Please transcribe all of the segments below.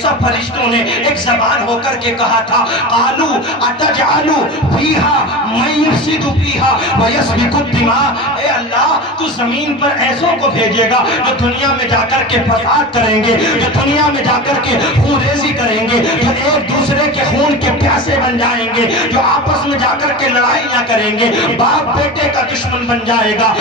سب فرشتوں نے ایک زبان ہو کر کے کہا تھا قالو اتجعلو فیہا من یفسد فیہا ویسفک الدماء، اے اللہ تو زمین پر ایسوں کو بھیجے گا جو دنیا میں جا کر کے فساد کریں گے، جو دنیا میں جا کر کے خون ریزی کریں گے، جو ایک دوسرے کے خون کے پیاسے بن جائیں گے، جو آپس میں جا کر کے لڑائیاں کریں گے، باپ بیٹے کا دشمن بن جائے گا،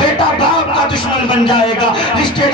بیٹا باپ کا دشمن بن جائے گا، رشتہ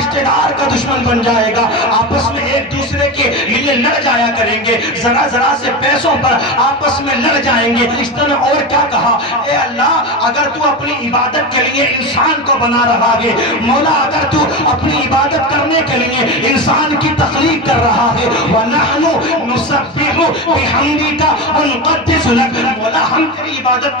دار کا دشمن بن جائے گا، آپس میں ایک دوسرے کے لیے لڑ جایا کریں گے، ذرا ذرا سے پیسوں پر آپس میں لڑ جائیں گے۔ فرشتوں نے اور کیا کہا، اے اللہ اگر تو اپنی عبادت کے لیے انسان کو بنا رہا ہے، مولا اگر تو اپنی عبادت کرنے کے لیے انسان کی تخلیق کر رہا ہے، وَنَحْنُ نُسَبِّحُ بِحَمْدِكَ وَنُقَدِّسُ لَكَ، مولا ہم تیری عبادت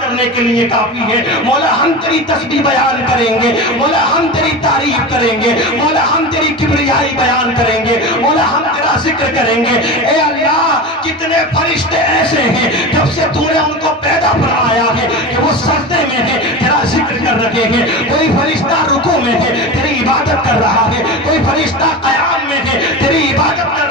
کرنے کے لیے کافی ہے، مولا ہم تیری تسبیح بیان کریں گے، مولا ہم تیری تعریف کریں گے، مولا ہم تیری کبریائی بیان کریں گے، مولا ہم تیرا ذکر کریں گے۔ اے اللہ کتنے فرشتے ایسے ہیں جب سے تو نے ان کو پیدا فرمایا ہے کہ وہ سجدے میں ہے تیرا ذکر کر رہے ہیں، کوئی فرشتہ رکوع میں ہے تیری عبادت کر رہا ہے، کوئی فرشتہ قیام میں ہے تیری عبادت کر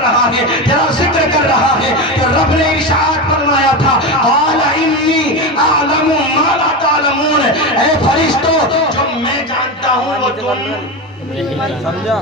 رہا ہے، تیرا ذکر کر رہا ہے۔ تو رب نے ارشاد فرمایا تھا قال انی اعلم ما لا تعلمون، اے فرشتوں جو میں جانتا ہوں وہ تم سمجھا،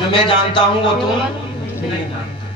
جو میں جانتا ہوں وہ تم نہیں جانتے۔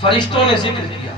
فرشتوں نے ذکر کیا،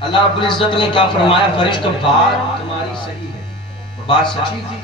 اللہ رب العزت نے کیا فرمایا، فرشتوں بات تمہاری صحیح ہے، بات سچی تھی۔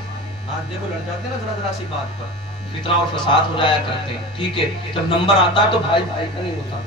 آج دیکھو لڑ جاتے ہیں نا ذرا ذرا سی بات پر، فتنہ اور فساد ہو جایا کرتے ہیں، ٹھیک ہے، جب نمبر آتا تو بھائی بھائی کا نہیں ہوتا،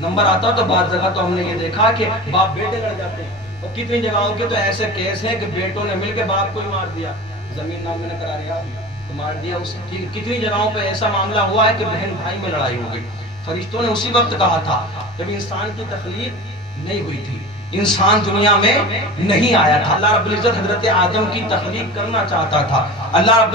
نمبر آتا تو بعض جگہ تو ہم نے یہ دیکھا کہ باپ بیٹے لڑ جاتے ہیں، اور کتنی جگہوں کے تو ایسے کیس ہیں کہ بیٹوں نے مل کے باپ کو ہی مار دیا، زمین نام میں نے کرا لیا تو مار دیا اسے، ٹھیک ہے، کتنی جگہوں پہ ایسا معاملہ ہوا ہے کہ بہن بھائی میں لڑائی ہو گئی۔ فرشتوں نے اسی وقت کہا تھا جب انسان کی تخلیق نہیں ہوئی تھی، انسان دنیا میں نہیں آیا تھا، اللہ رب العزت حضرت آدم کی تخلیق کرنا چاہتا تھا، اللہ رب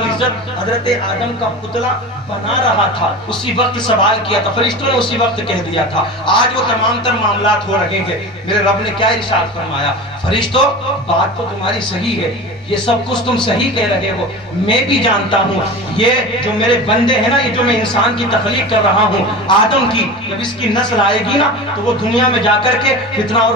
العزت حضرت آدم کا پتلا بنا رہا تھا، اسی وقت سوال کیا تھا، فرشتوں نے اسی وقت کہہ دیا تھا۔ آج وہ تمام تر معاملات ہو رہے ہیں، میرے رب نے کیا ارشاد فرمایا، فرشتوں بات تو تمہاری صحیح ہے، یہ سب کچھ تم صحیح کہہ رہے ہو، میں بھی جانتا ہوں یہ جو میرے بندے ہیں نا، یہ جو میں انسان کی تخلیق کر رہا ہوں آدم کی، جب اس کی نسل آئے گی نا تو وہ دنیا میں جا کر کے فتنہ اور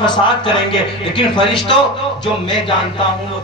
فساد کریں گے، لیکن فرشتوں جو میں جانتا ہوں وہ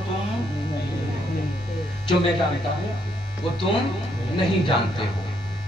تم نہیں جانتے ہو۔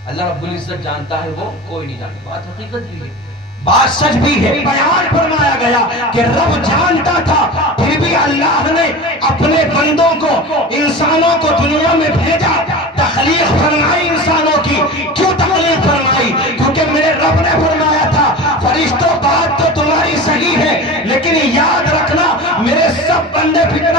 اللہ رب العزت جانتا ہے، وہ کوئی نہیں جانتا، بات حقیقت بھی ہے، بات سچ بھی ہے۔ بیان فرمایا گیا کہ رب جانتا تھا، پھر بھی اللہ نے اپنے بندوں کو، انسانوں کو دنیا میں بھیجا، تخلیق فرمائی انسانوں کی۔ کیوں تخلیق فرمائی؟ کیونکہ میرے رب نے فرمایا تھا فرشتوں بات تو تمہاری صحیح ہے، لیکن یاد رکھنا میرے سب بندے فتنہ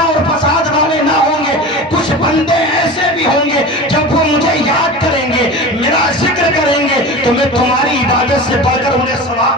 اور فساد والے نہ ہوں گے، کچھ بندے ایسے بھی ہوں گے جب وہ مجھے یاد کریں گے، میرا ذکر کریں گے تو میں تمہاری عبادت سے بڑھ کر انہیں ثواب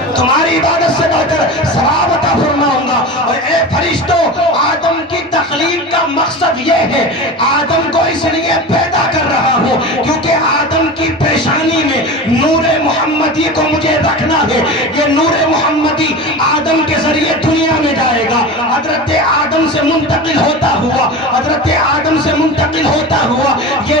تمہاری عبادت سے بڑھ کر ثواب عطا فرماؤں گا۔ اور اے فرشتوں آدم کی تخلیق کا مقصد یہ ہے، آدم کو اس لیے پیدا کر رہا ہوں کیونکہ آدم کی پیشانی میں نور محمدی کو مجھے رکھنا ہے، یہ نور محمدی آدم کے ذریعے دنیا میں جائے گا، حضرت آدم سے منتقل ہوتا ہوا، حضرت آدم سے منتقل ہوتا ہوا یہ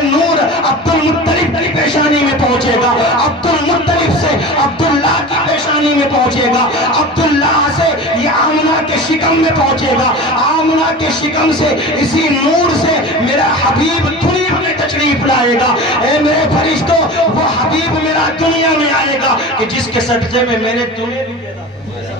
نور عبد المطلب کی پیشانی میں پہنچے گا، عبد المطلب سے عبداللہ کی پیشانی میں پہنچے گا، عبداللہ سے یہ آمنہ کے شکم میں پہنچے گا، آمنہ کے شکم سے اسی نور سے میرا حبیب دنیا میں تشریف لائے گا۔ اے میرے فرشتوں وہ حبیب میرا دنیا میں آئے گا کہ جس کے صدقے میں میں نے تمہیں بھی پیدا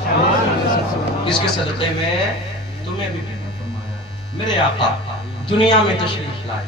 فرمایا، جس کے صدقے میں تمہیں بھی پیدا فرمایا، میرے آقا دنیا میں تشریف لائے۔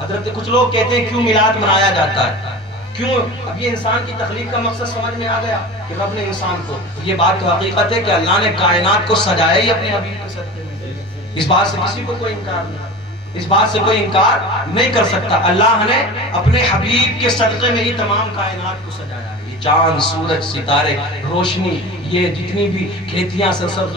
حضرت کچھ لوگ کہتے ہیں کیوں میلاد منایا جاتا ہے، کیوں؟ اب یہ انسان کی تخلیق کا مقصد سمجھ میں آ گیا کہ رب نے انسان کو، یہ بات تو حقیقت ہے کہ اللہ نے کائنات کو سجایا ہی اپنے حبیب کے صدقے میں، اس بات سے کسی کو کوئی انکار نہیں، اس بات سے کوئی انکار نہیں کر سکتا، اللہ نے اپنے حبیب کے صدقے میں ہی تمام کائنات کو سجایا ہے، یہ چاند سورج ستارے روشنی، یہ جتنی بھی کھیتیاں سرسبز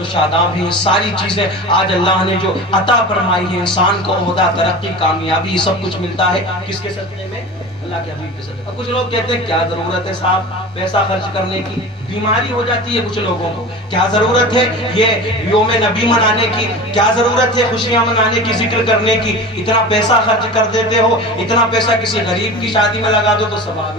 و شاداب ہیں، یہ ساری چیزیں آج اللہ نے جو عطا فرمائی ہے انسان کو، عہدہ ترقی کامیابی یہ سب کچھ ملتا ہے کس کے صدقے میں؟ اللہ کے حبیب کے صدقے۔ اب کچھ لوگ کہتے ہیں کیا ضرورت ہے صاحب پیسہ خرچ کرنے کی، بیماری ہو جاتی ہے کچھ لوگوں کو، کیا ضرورت ہے یہ یوم نبی منانے کی، کیا ضرورت ہے خوشیاں منانے کی، ذکر کرنے کی، اتنا پیسہ خرچ کر دیتے ہو، اتنا پیسہ کسی غریب کی شادی میں لگا دو تو ثواب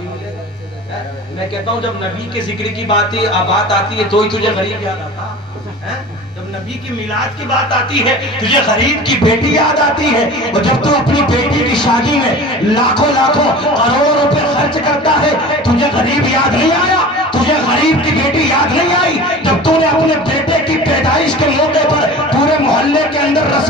ہی ملے گا۔ میں کہتا ہوں جب نبی کے ذکر کی بات آتی ہے تو ہی تجھے غریب یاد آتا ہے؟ جب نبی کی میلاد کی بات آتی ہے تجھے غریب کی بیٹی یاد آتی ہے؟ اور جب تو اپنی بیٹی کی شادی میں لاکھوں کروڑوں روپے خرچ کرتا ہے تجھے غریب یاد نہیں آیا؟ تجھے غریب کی بیٹی یاد نہیں آئی جب تو نے اپنے بیٹے کی پیدائش کے موقع پر پورے محلے کے اندر رس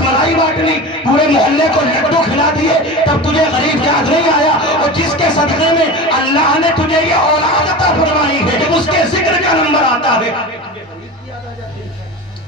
ملائی بانٹ لی، پورے محلے کو لڈو کھلا دیے، تب تجھے غریب یاد نہیں آیا؟ اور جس کے صدقے میں اللہ نے تجھے یہ اولاد عطا فرمائی ہے جب اس کے ذکر کا نمبر آتا ہے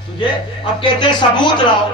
تجھے اب کہتے ہیں ثبوت لاؤ،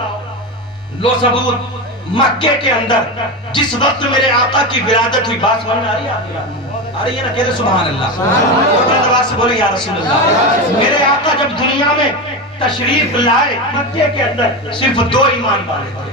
لو ثبوت۔ مکے کے اندر جس وقت میرے آقا کی ولادت ہوئی، بات سمجھ آ رہی ہے نا؟ کہتے سبحان اللہ، آواز سے بولے یا رسول اللہ۔ میرے آقا جب دنیا میں تشریف لائے مکے کے اندر صرف 2 ایمان والے تھے۔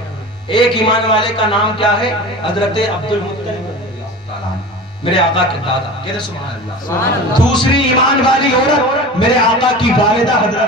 ایک ایمان والے کا نام کیا ہے؟ حضرت عبد المطلب میرے آقا کے دادا، کہتے سبحان اللہ۔ دوسری ایمان والی عورت میرے آقا کی والدہ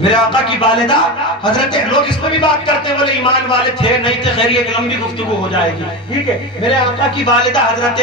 میرے آقا کی والدہ حضرت، لوگ اس پہ بھی بات کرتے ہیں بولے ایمان والے تھے نہیں تھے، خیر یہ لمبی گفتگو ہو جائے گی، ٹھیک ہے؟ میرے آقا کی والدہ حضرت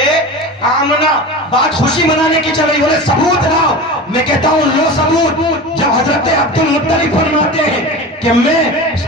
آمنہ، بات خوشی منانے کی چل رہی، بولے ثبوت لاؤ۔ میں کہتا ہوں لو ثبوت۔ جب حضرت عبد المطلب فرماتے ہیں کہ میں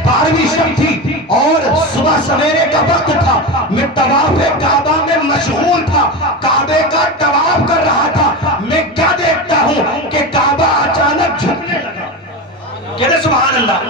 12ویں شب تھی اور صبح سویرے کا وقت تھا، میں طواف کعبہ میں مشغول تھا، کعبے کا طواف کر رہا تھا، میں کیا دیکھتا ہوں کہ کعبہ اچانک جھکنے لگا۔ کہتے سبحان اللہ،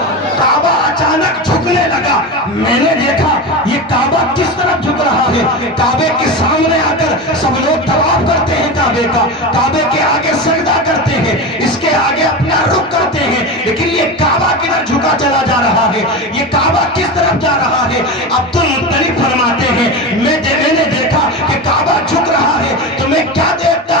کعبہ اچانک جھکنے لگا۔ میں نے دیکھا یہ کعبہ کس طرف جھک رہا ہے؟ کعبے کے سامنے آ کر سب لوگ طواف کرتے ہیں کعبے کا، کعبے کے آگے سجدہ کرتے ہیں، اس کے آگے اپنا رخ کرتے ہیں، لیکن یہ کعبہ کدھر جھکا چلا جا رہا ہے؟ یہ کعبہ کس طرف جا رہا ہے؟ عبد المطلب فرماتے ہیں میں نے دیکھا کہ کعبہ جھک رہا ہے تو میں کیا دیکھتا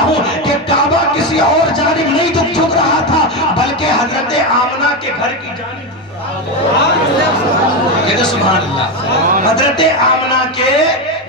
ہوں کہ کعبہ کسی اور جانب نہیں جھک رہا تھا بلکہ حضرت آمنہ کے گھر کی جانب جھک رہا تھا۔ کہتے سبحان اللہ، حضرت آمنہ کے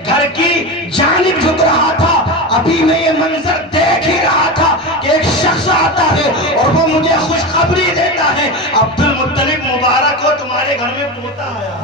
گھر کی جانب جھک رہا تھا۔ ابھی میں یہ منظر دیکھ ہی رہا تھا کہ ایک شخص آتا ہے اور وہ مجھے خوشخبری دیتا ہے عبد المطلب مبارک ہو، تمہارے گھر میں پوتا آیا،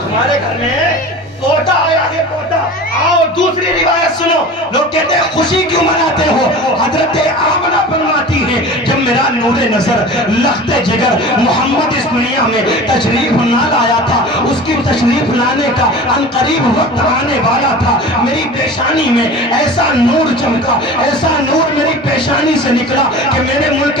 تمہارے گھر میں پوتا آیا ہے، پوتا آؤ۔ دوسری روایت سنو، لوگ کہتے ہیں خوشی کیوں مناتے ہو؟ حضرت آمنہ فرماتی ہے جب میرا نور نظر لخت جگر محمد اس دنیا میں تشریف نہ لایا تھا، اس کی تشریف لانے کا عنقریب وقت آنے والا تھا، میری پیشانی میں ایسا نور چمکا، ایسا نور میری پیشانی سے نکلا کہ میں نے ملک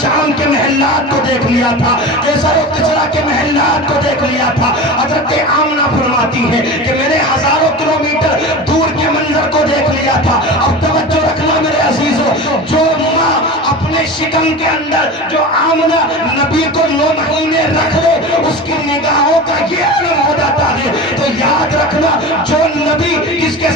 شام کے محلات کو دیکھ لیا تھا، کیسر و کسرا کے محلات کو دیکھ لیا تھا۔ حضرت آمنہ فرماتی ہے کہ میں نے ہزاروں کلومیٹر دور کے منظر کو دیکھ لیا تھا۔ اب توجہ رکھنا میرے عزیزو، جو ماں اپنے شکم کے اندر جو آمنہ نبی کو 9 مہینے رکھ لے اس کی نگاہوں کا یہ علم ہو جاتا ہے، تو یاد رکھنا جو نبی جس کے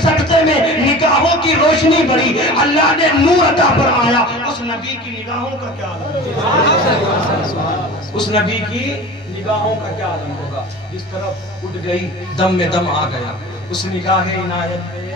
صدقے میں نگاہوں کی روشنی بڑھی، اللہ نے نور عطا فرمایا، اس نبی کی نگاہوں کا کیا عالم، اس نبی کی نگاہوں کا کیا عالم ہوگا؟ جس طرف اٹھ گئی دم میں دم آ گیا، اس نگاہ عنایت پہ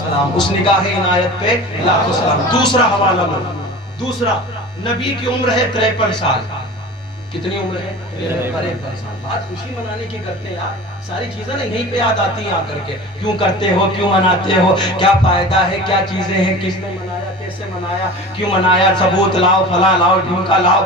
سلام، اس نگاہ عنایت پہ لاکھوں سلام۔ دوسرا حوالہ لو، دوسرا نبی کی عمر ہے 53 سال۔ کتنی عمر ہے؟ 53 سال۔ بات خوشی منانے کی کرتے ہیں یار، ساری چیزیں نا یہیں پہ یاد آتی ہیں آ کر کے، کیوں کرتے ہو، کیوں مناتے ہو، کیا فائدہ ہے، کیا چیزیں ہیں، کس نے منایا، کیسے منایا، کیوں منایا، ثبوت لاؤ، فلاں لاؤ، ڈھمکا لاؤ۔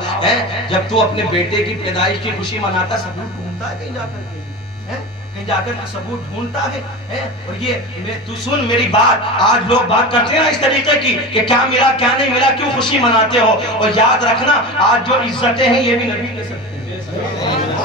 جب تو اپنے بیٹے کی پیدائش کی خوشی مناتا ثبوت ڈھونڈتا ہے کہیں جا کر کے، کہیں جا کر کے ثبوت ڈھونڈتا ہے۔ اور یہ تو سن میری بات، آج لوگ بات کرتے ہیں اس طریقے کی کہ کیا ملا کیا نہیں ملا، کیوں خوشی مناتے ہو، اور یاد رکھنا آج جو عزتیں ہیں یہ بھی نبی کے صدقے میں،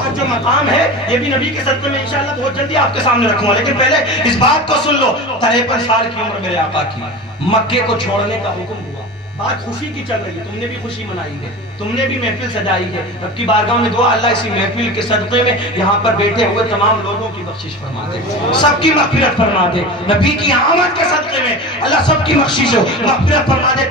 آج جو مقام ہے یہ بھی نبی کے صدقے میں، انشاءاللہ بہت جلدی آپ کے سامنے رکھوں گا، لیکن پہلے اس بات کو سن لو۔ 53 سال کی عمر میرے آقا کی، مکے کو چھوڑنے کا حکم ہوا، بات خوشی کی چل رہی ہے، تم نے بھی خوشی منائی ہے، تم نے بھی محفل سجائی ہے، رب کی بارگاہ میں دعا اللہ اسی محفل کے صدقے میں یہاں پر بیٹھے ہوئے تمام لوگوں کی بخشش فرما دے، سب کی مغفرت فرما دے، نبی کی آمد کے صدقے میں اللہ سب کی بخشش ہو، مغفرت فرما دے۔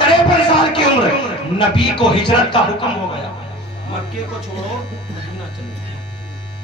53 سال کی عمر نبی کو ہجرت کا حکم ہو گیا، مکے کو چھوڑو مدینہ چلو۔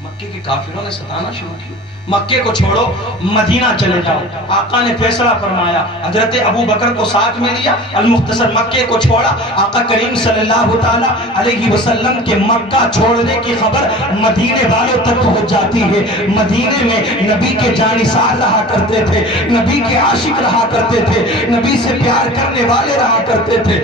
مکے کے کافروں نے ستانا شروع کیا، مکے کو چھوڑو مدینہ چلے جاؤ. آقا نے فیصلہ فرمایا, حضرت ابو بکر کو ساتھ میں لیا, المختصر مکے کو چھوڑا. آقا کریم صلی اللہ تعالی علیہ وسلم کے مکہ چھوڑنے کی خبر مدینے والوں تک پہنچ جاتی ہے. مدینے میں نبی کے جانثار رہا کرتے تھے, نبی کے عاشق رہا کرتے تھے, نبی سے پیار کرنے والے رہا کرتے تھے,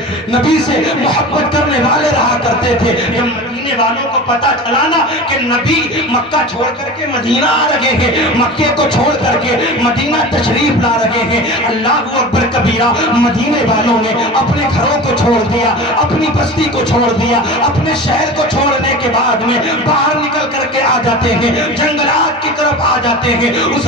نبی سے محبت کرنے والے رہا کرتے تھے. جب مدینے والوں کو پتا چلا نا کہ نبی مکہ چھوڑ کر کے مدینہ آ رہے ہیں, مکے کو چھوڑ کر کے مدینہ تشریف لا رہے ہیں, اللہ اکبر کبیرہ, مدینے والوں نے اپنے گھروں کو چھوڑ دیا, اپنی بستی کو چھوڑ دیا, اپنے شہر کو چھوڑنے کے بعد میں باہر نکل کر کے آ جاتے ہیں, جنگلات کی طرف آ جاتے ہیں. اس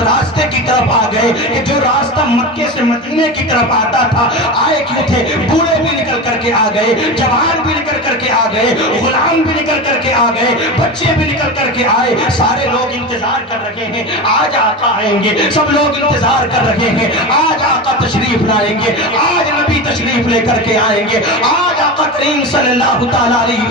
راستے کی طرف آ گئے کہ جو راستہ مکے سے مدینے کی طرف آتا تھا. آئے کیوں تھے؟ بوڑھے بھی نکل کر کے آ گئے, جوان بھی نکل کر کے آ گئے, غلام بھی نکل کر کے آ گئے, بچے بھی نکل کر کے آئے. سارے لوگ انتظار کر رہے ہیں, آج آقا آئیں گے. سب لوگ انتظار کر رہے ہیں, آج آقا تشریف لائیں گے, آج نبی تشریف لے کر کے آئیں گے, آج آقا کریم صلی اللہ تعالی علیہ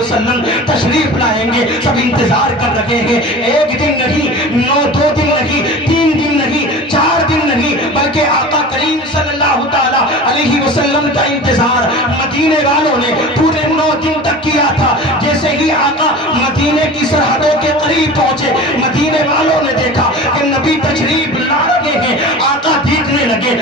وسلم تشریف لائیں گے. سب انتظار کر رہے ہیں. ایک دن نہیں, 2 دن نہیں, 3 دن نہیں, 4 دن نہیں, بلکہ آقا کریم صلی اللہ تعالی علیہ وسلم کا انتظار مدینے والوں نے پورے 9 دن تک کیا تھا. جیسے ہی آقا مدینے کی سرحدوں کے قریب پہنچے, مدینے والوں نے دیکھا کہ نبی تشریف لا رہے ہیں. آقا دیکھنے لگے,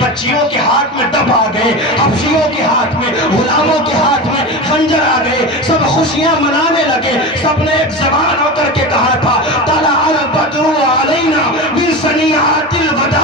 بچیوں کے ہاتھ میں ڈب آ گئے, حبشیوں کے ہاتھ میں, غلاموں کے ہاتھ میں خنجر آ گئے. سب خوشیاں منانے لگے. سب نے ایک زبان ہو کر کے کہا تھا, طلع البدر علینا من ثنیات الوداع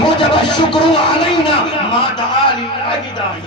وجب الشکر علینا ما دعا للہ داعی,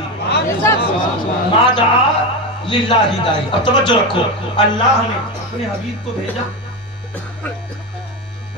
ما دعا للہ داعی. اب توجہ رکھو, اللہ نے اپنے حبیب کو بھیجا,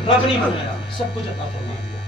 رب نہیں بنایا, سب کچھ عطا فرما دیا.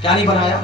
کیا نہیں بنایا؟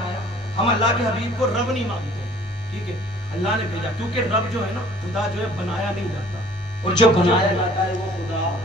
ہم اللہ کے حبیب کو رب نہیں مانتے, ٹھیک ہے, اللہ نے بھیجا. کیونکہ رب جو ہے نا, خدا جو ہے بنایا نہیں جاتا, اور جو بنایا جاتا ہے وہ خدا.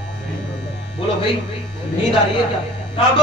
بولو بھائی, نیند آ رہی ہے کیا؟ رب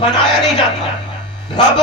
بنایا نہیں جاتا, رب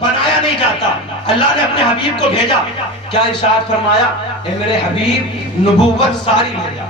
بنایا نہیں جاتا. اللہ نے اپنے حبیب کو بھیجا. کیا ارشاد فرمایا؟ اے میرے حبیب نبوت ساری لے جا.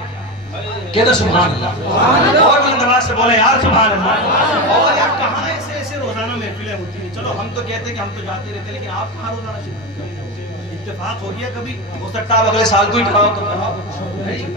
کہتے سبحان اللہ, اور بلند آواز سے بولے یار سبحان اللہ. اور یار کہاں ایسے روزانہ محفلیں ہوتی ہیں. چلو ہم تو کہتے ہیں کہ ہم تو جاتے رہتے, لیکن آپ کہاں روزانہ شرکت کرتے ہیں؟ اتفاق ہو گیا کبھی؟ ہو سکتا ہے اگلے سال کو ہی کراؤ تو کراؤ,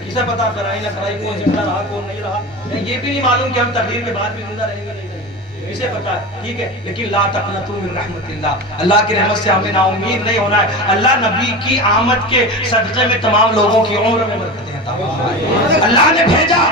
کسے پتا کرائی نہ کرائی, کون زندہ رہا کون نہیں رہا. یہ بھی نہیں معلوم کہ ہم تقریر کے بعد بھی زندہ رہیں گے نہیں رہیں گے, اسے پتا ہے, ٹھیک ہے. لیکن لا تقنطوا من رحمت اللہ, اللہ کی رحمت سے ہمیں نا امید نہیں ہونا ہے. اللہ نبی کی آمد کے صدقے میں تمام لوگوں کی عمر میں برکتیں عطا فرمائے. اللہ نے بھیجا,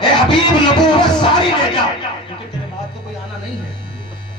اے حبیب نبوت ساری لے جا, کیونکہ تیرے بعد تو کوئی آنا نہیں ہے,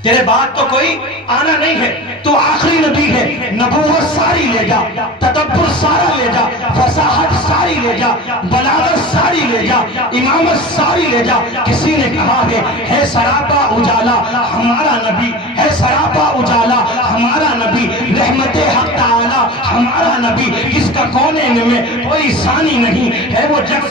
تیرے بعد تو کوئی آنا نہیں ہے, تو آخری نبی ہے. نبوت ساری لے جا, تدبر سارا لے جا, فصاحت ساری لے جا, بلاغت ساری لے جا, امامت ساری لے جا. کسی نے کہا ہے سراپا اجالا ہمارا نبی, ہے سراپا اجالا ہمارا نبی, رحمت حق تعالی ہمارا نبی, جس کا کونین میں کوئی ثانی نہیں ہے, وہ جگ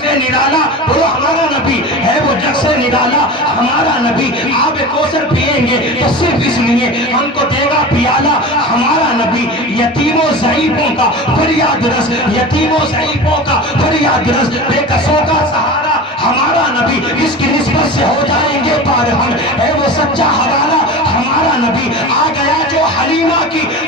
سے نرالا. بولو ہمارا نبی ہے, وہ جگ سے نرالا ہمارا نبی. آب کوثر پیئیں گے تو صرف اس لیے ہم کو دے گا پیالہ ہمارا نبی. یتیموں ضعیفوں کا فریاد رس, یتیموں ضعیفوں کا فریاد رس, بے کسوں کا سہارا ہمارا نبی. اس کی نسبت سے ہو جائیں گے پار ہم, ہے وہ سچا حوالہ ہمارا نبی. آ گیا جو حلیمہ کی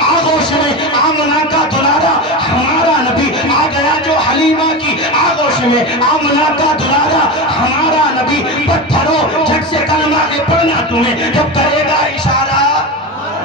آغوش میں آمنہ کا دلارا ہمارا نبی, آ گیا جو حلیمہ کی آغوش میں آمنہ کا دلارا ہمارا نبی. پتھروں جھٹ سے کلمہ پڑھنا تمہیں جب کرے گا اشارہ,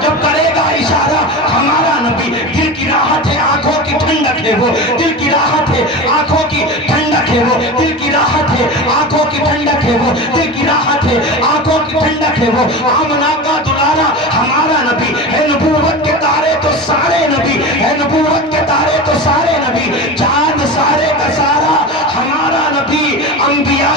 جب کرے گا اشارہ ہمارا نبی. دل کی راحت ہے آنکھوں کی ٹھنڈک ہے وہ, دل کی راحت ہے آنکھوں کی ٹھنڈک ہے وہ, دل کی راحت ہے آنکھوں کی ٹھنڈک ہے وہ, دل کی راحت ہے آنکھوں کی ٹھنڈک ہے وہ. آمنہ کا دلارا ہمارا نبی ہے. نبوت کے تارے تو سارے نبی ہے, نبوت کے تارے تو سارے نبی. چاند سارے کا سارا ہمارا نبی. انبیاء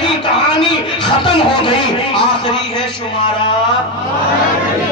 کی کہانی ختم ہو گئی, آخری ہے شمارہ,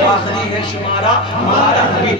آخری ہے شمارہ ہمارا نبی.